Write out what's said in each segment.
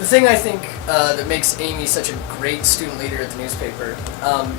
The thing I think that makes Amy such a great student leader at the newspaper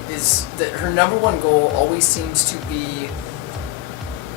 is that her number one goal always seems to be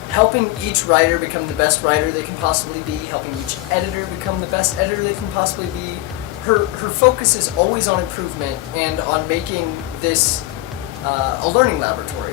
helping each writer become the best writer they can possibly be, helping each editor become the best editor they can possibly be. Her focus is always on improvement and on making this a learning laboratory.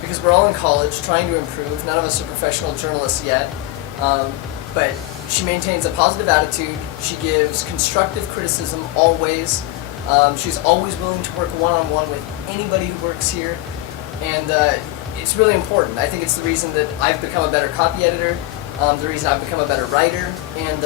Because we're all in college trying to improve. None of us are professional journalists yet, but she maintains a positive attitude. She gives constructive criticism always. She's always willing to work one-on-one with anybody who works here, and it's really important. I think it's the reason that I've become a better copy editor, the reason I've become a better writer, and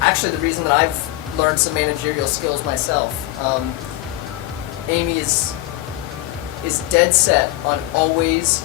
actually the reason that I've learned some managerial skills myself. Amy is dead set on always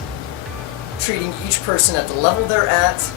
treating each person at the level they're at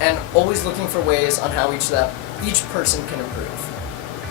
and always looking for ways on how each person can improve.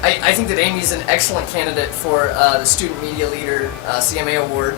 I think that Amy's an excellent candidate for the Student Media Leader cmaAward.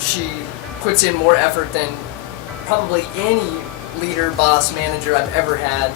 She puts in more effort than probably any leader, boss, manager I've ever had,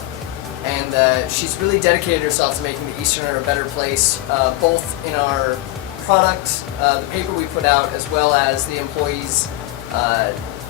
and she's really dedicated herself to making the Easterner a better place, both in our product, the paper we put out, as well as the employees'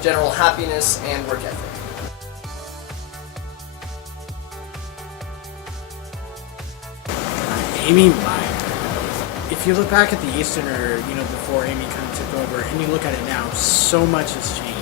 general happiness and work ethic. Amy Meyer. If you look back at the Easterner, before Amy kind of took over, and you look at it now, so much has changed.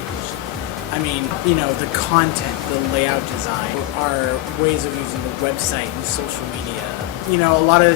I mean, the content, the layout design, our ways of using the website and social media.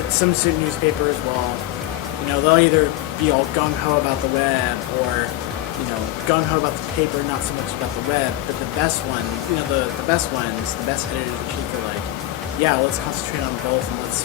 Some student newspapers, they'll either be all gung-ho about the web or, gung-ho about the paper, not so much about the web. But the best one, the best ones, the best editors in chief are like, yeah, let's concentrate on both and let's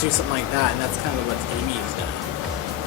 do something like that. And that's kind of what Amy has done.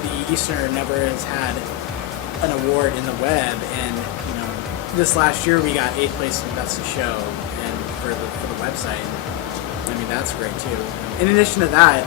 The Easterner never has had an award in the web, and this last year we got 8th place in Best of Show and for the website. I mean, that's great too. In addition to that,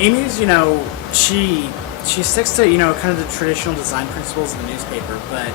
Amy's, she sticks to, kind of the traditional design principles of the newspaper, but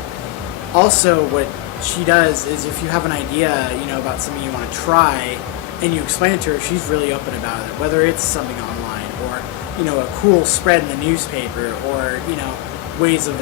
also what she does is if you have an idea, about something you want to try, and you explain it to her, she's really open about it, whether it's something online or, a cool spread in the newspaper or, ways of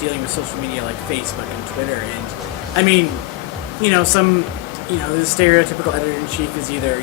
dealing with social media like Facebook and Twitter. And I mean, the stereotypical editor-in-chief is either,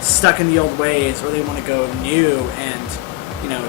stuck in the old ways or they want to go new, and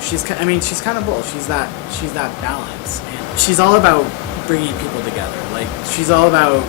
she's kind of both. She's that balance, and she's all about bringing people together. Like, she's all about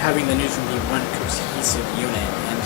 having the newsroom be one cohesive unit, and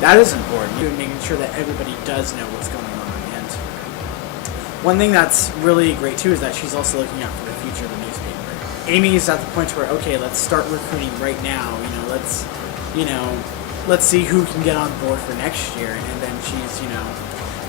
that is important. Making sure that everybody does know what's going on. And one thing that's really great too is that she's also looking out for the future of the newspaper. Amy's at the point where, okay, let's start recruiting right now. Let's see who can get on board for next year. And then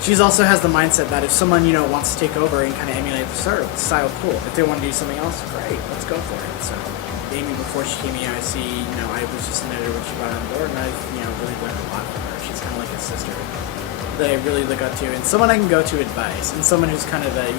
she's also has the mindset that if someone, wants to take over and kind of emulate the style, cool. If they want to do something else, great, let's go for it. So Amy, before she came here, I was just an editor when she brought on board, and I've, really learned a lot from her. She's kind of like a sister that I really look up to, and someone I can go to advice, and someone who's kind of a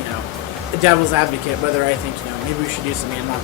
devil's advocate, whether I think, maybe we should do something, I'm not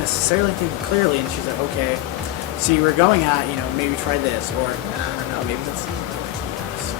necessarily thinking clearly, and she's like, okay, so you were going at, maybe try this, or, I don't know, maybe that's not the idea. So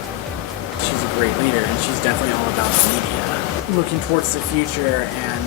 she's a great leader, and she's definitely all about the media. Looking towards the future, and,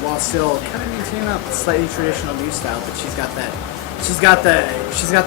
while still kind of maintaining that slightly traditional news style, but she's got the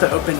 open,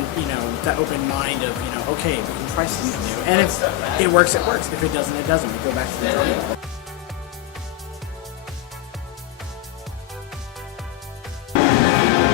that open mind of, okay, we can try something new, and if it works, it works. If it doesn't, it doesn't. We go back to the drawing board.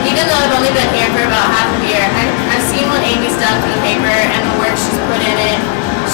Even though I've only been here for about half a year, I've seen what Amy's done for the paper and the work she's put in it.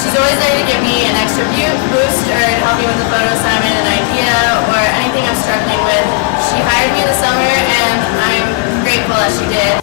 She's always there to give me an extra boost or to help me with a photo assignment, an idea, or anything I'm struggling with. She hired me in the summer, and I'm grateful that she did.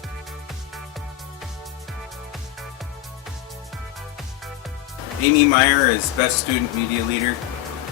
Amy Meyer is Best Student Media Leader?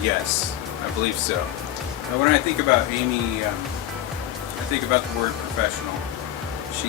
Yes, I believe so. When I think about Amy, I think about the word professional. She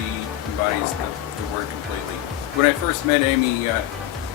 embodies the word completely. When I first met Amy, I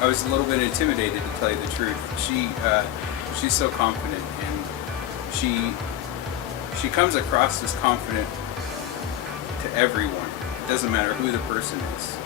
was a little bit intimidated, to tell you the truth. She's so confident, and she comes across as confident to everyone. It doesn't matter who the person is.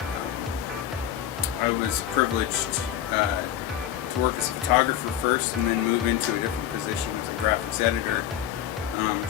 I was privileged to work as a photographer first and then move into a different position as a graphics editor.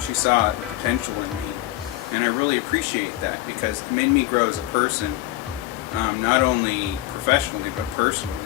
She saw the potential in me, and I really appreciate that because it made me grow as a person, not only professionally but personally,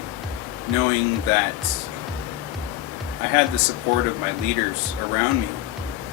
knowing that I had the support of my leaders around me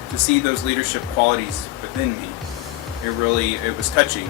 to see those leadership qualities within me. It was touching.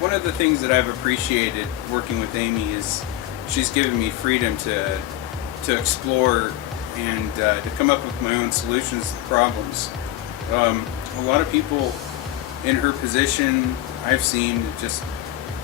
One of the things that I've appreciated working with Amy is she's given me freedom to explore and to come up with my own solutions to problems. A lot of people in her position I've seen just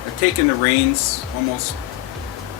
have taken the reins, almost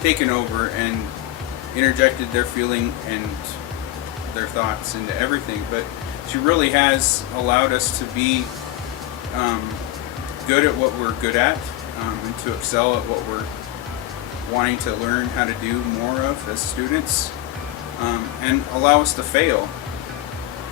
taken over and interjected their feeling and their thoughts into everything, but she really has allowed us to be good at what we're good at, and to excel at what we're wanting to learn how to do more of as students, and allow us to fail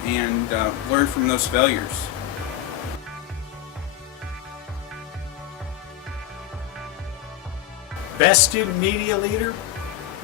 and learn from those failures. Best student media leader?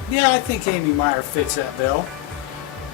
Yeah, I think Amy Meyer fits that bill.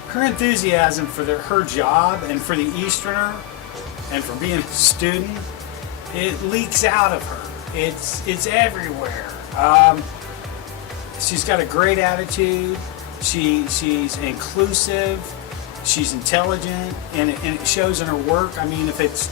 Her enthusiasm for her job and for the Easterner and for being a student, it leaks out of her. It's everywhere. She's got a great attitude. She's inclusive. She's intelligent, and it shows in her work. I mean, if it's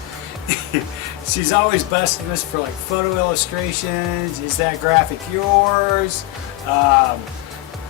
she's always busting us for like photo illustrations. Is that graphic yours?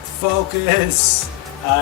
Focus.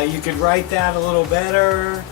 You could write that a little better.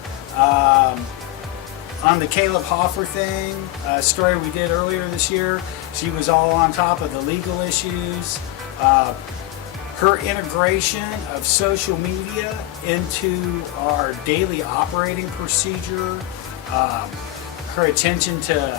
On the Caleb Hoffer thing, a story we did earlier this year, she was all on top of the legal issues. Her integration of social media into our daily operating procedure, her attention to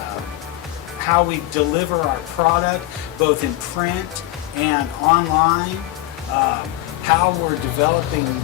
how we deliver our product, both in print and online, how we're developing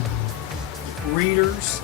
readers.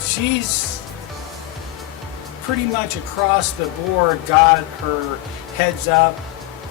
She's pretty much across the board got her heads up.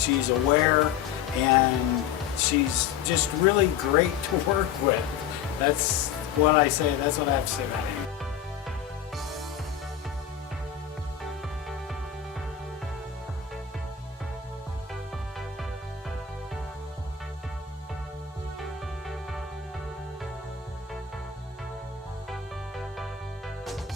She's aware, and she's just really great to work with. That's what I say. That's what I have to say about Amy.